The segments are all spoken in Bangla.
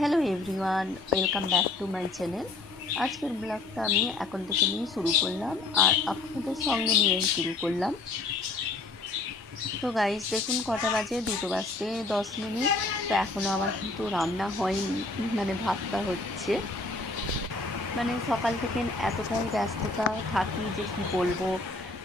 Hello everyone, welcome back to my channel. আজকের ব্লগটা আমি এখন থেকে নিয়ে শুরু করলাম আর আপনাদের সঙ্গে নিয়ে শুরু করলাম। তো গাইস দেখুন কটা বাজে, 2টো বাজতে 10 মিনিট। তো এখনও আমার কিন্তু রান্না হয়নি, মানে ভাতটা হচ্ছে। মানে সকাল থেকে এতটাই ব্যস্ততা থাকি যে কি বলবো।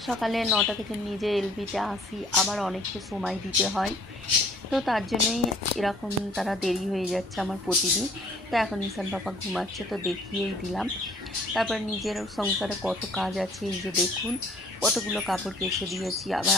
সকালে 9টা থেকে নিজে এলবিতে আসি, আবার অনেককে সময় দিতে হয়, তো তার জন্যই এরকম তারা দেরি হয়ে যাচ্ছে আমার প্রতিদিন। তো এখন ঈশান পাপা ঘুমাচ্ছে, তো দেখিয়েই দিলাম। তারপর নিজের সংসারে কত কাজ আছে, এই যে দেখুন কতগুলো কাপড় কেচে দিয়েছি। আবার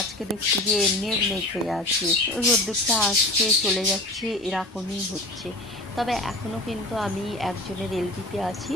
আজকে দেখছি যে মেঘ মেঘ হয়ে আছে, রোদ্দুরটা আসছে চলে যাচ্ছে, এরকমই হচ্ছে। তবে এখনও কিন্তু আমি একজনের এলবিতে আছি,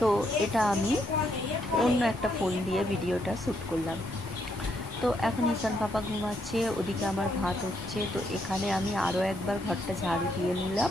তো এটা আমি অন্য একটা ফোন দিয়ে ভিডিওটা শ্যুট করলাম। তো এখন ঈশান পাপা ঘুমাচ্ছে, ওদিকে আমার ভাত হচ্ছে। তো এখানে আমি আরও একবার ঘরটা ঝাড়ু দিয়ে নিলাম,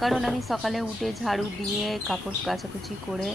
কারণ আমি সকালে উঠে ঝাড়ু দিয়ে কাপড় কাচাকুচি করে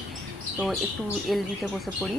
তো একটু এলবিতে বসে পড়ি।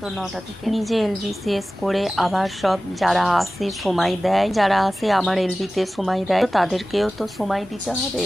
তো 9টা থেকে নিজে এলবি শেষ করে আবার সব যারা আসে সময় দেয়, যারা আসে আমার এলবিতে সময় দেয়, তো তাদেরকেও তো সময় দিতে হবে।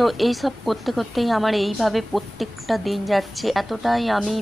তো এই সব করতে করতেই আমার এইভাবে প্রত্যেকটা দিন যাচ্ছে। এতটাই আমি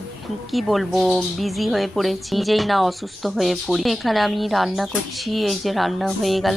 কি বলবো বিজি হয়ে পড়েছি, নিজেই না অসুস্থ হয়ে পড়ি। এখানে আমি রান্না করছি, এই যে রান্না হয়ে গেল,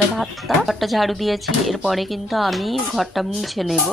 ঘরটা ঝাড়ু দিয়েছি, এরপরে কিন্তু আমি ঘরটা মুছে নেব।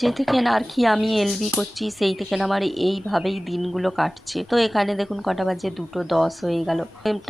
যে থেকে আর কি আমি এলবি করছি, সেই থেকে আমার এইভাবেই দিনগুলো কাটছে। তো এখানে দেখুন কটা বাজে, 2:10 হয়ে গেল।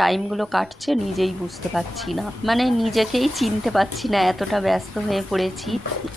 টাইমগুলো কাটছে নিজেই বুঝতে পারছি না, মানে নিজেকেই চিনতে পারছি না, এতটা ব্যস্ত হয়ে পড়েছি।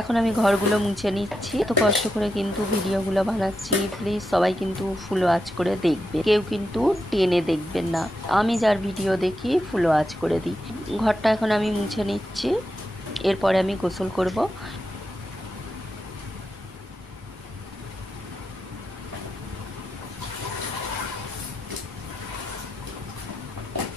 এখন আমি ঘরগুলো মুছে নিচ্ছি, এত কষ্ট করে কিন্তু ভিডিওগুলো বানাচ্ছি। প্লিজ সবাই কিন্তু ফুল ওয়াচ করে দেখবে, কেউ কিন্তু টেনে দেখবেন না। আমি যার ভিডিও দেখি ফুল ওয়াচ করে দিই। ঘরটা এখন আমি মুছে নিচ্ছি, এরপরে আমি গোসল করব।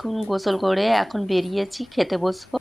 এখন গোসল করে এখন বেরিয়েছি, খেতে বসবো।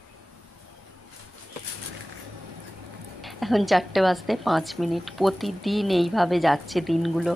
এখন 4টে বাজতে 5 মিনিট। প্রতিদিন এইভাবে যাচ্ছে দিনগুলো।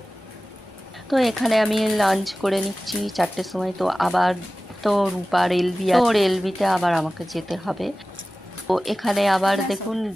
তো এখানে আমি লাঞ্চ করে নিচ্ছি 4টের সময়। তো আবার তো রূপার এলবি, ওর এলবিতে আবার আমাকে যেতে হবে। তো এখানে আবার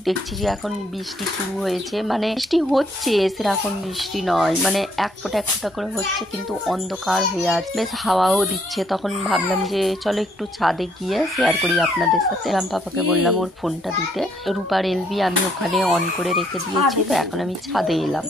দেখছি যে এখন বৃষ্টি শুরু হয়েছে, মানে বৃষ্টি হচ্ছে, সেরকম বৃষ্টি নয়, মানে এক ফোঁটা করে হচ্ছে, কিন্তু অন্ধকার হয়ে আছে, বেশ হাওয়াও দিচ্ছে। তখন ভাবলাম যে চলো একটু ছাদে গিয়ে শেয়ার করি আপনাদের সাথে। রাম পাপাকে বললাম ওর ফোনটা দিতে। রূপার এলবি আমি ওখানে অন করে রেখে দিয়েছি, তো এখন আমি ছাদে এলাম।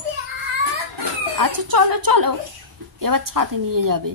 আচ্ছা চলো চলো, এবার ছাদে নিয়ে যাবে।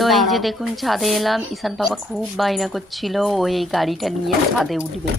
তো এই যে দেখুন ছাদে এলাম। ঈশান পাপা খুব বায়না করছিল ও এই গাড়িটা নিয়ে ছাদে উঠবে।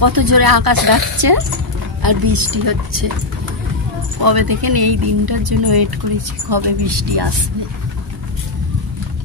কত জোরে আকাশ ডাকছে আর বৃষ্টি হচ্ছে। কবে থেকে এই দিনটার জন্য ওয়েট করেছি, কবে বৃষ্টি আসবে।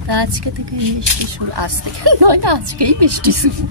তা আজকে থেকে বৃষ্টি শুরু, আজ থেকে নয়, আজকেই বৃষ্টি শুরু।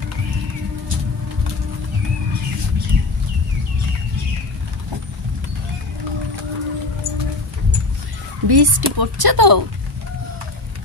বৃষ্টি পড়ছে তো,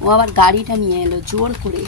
ও আবার গাড়িটা নিয়ে এলো জোর করে।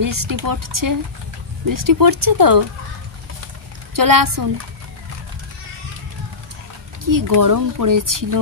বৃষ্টি পড়ছে তো, চলে আসুন। কি গরম পড়েছিল।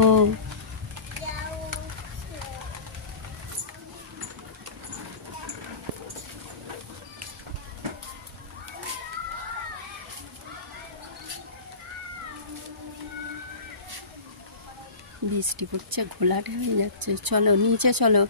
বৃষ্টি পড়ছে, ঘোলাটে হয়ে যাচ্ছে। চলো নিচে চলো।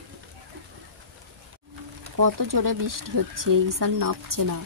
কত জোরে বৃষ্টি হচ্ছে, ঈশান নামছে না,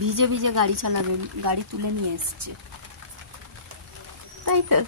ভিজে ভিজে গাড়ি চালাবে। গাড়ি তুলে নিয়ে এসছে, তাই তো।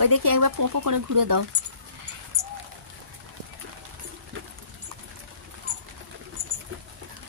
ওই দেখি একবার পোঁপো করে ঘুরে দাও।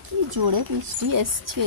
কি জোরে বৃষ্টি এসছে,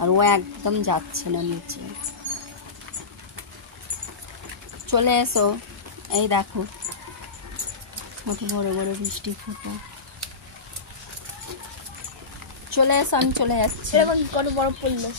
আর ও একদম যাচ্ছে না নিচে। চলে এসো, এই দেখো কত বড় বড় বৃষ্টি ফোঁটা। চলে এসো, আমি চলে যাচ্ছি। এরকম কত বড় পড়লো।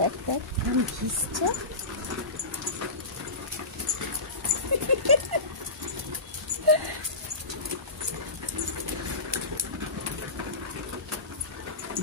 দেখ দেখ কেমন ভিজছে।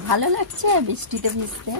ভালো লাগছে বৃষ্টিতে ভিজতে,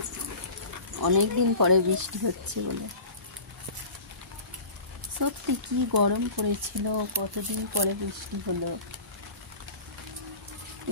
অনেকদিন পরে বৃষ্টি হচ্ছে বলে। সত্যি কি গরম পড়েছিল, কতদিন পরে বৃষ্টি হলো।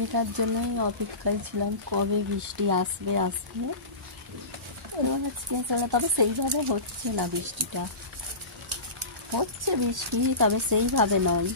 এটার জন্যই অপেক্ষায় ছিলাম কবে বৃষ্টি আসবে আসবে। আজকে ছাড়া তবে সেইভাবে হচ্ছে না বৃষ্টিটা, হচ্ছে বৃষ্টি তবে সেইভাবে নয়,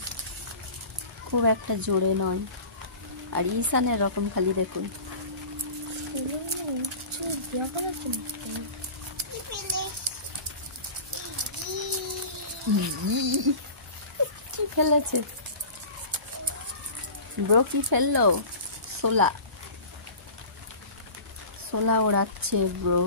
খুব একটা জোরে নয়। আর ঈশানের রকম খালি দেখুন। কি ফেলেছে ব্রো? কি ফেললো? সোলা, সোলা ওড়াচ্ছে ব্রো।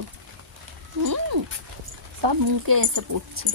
সব মুখে এসে পড়ছে।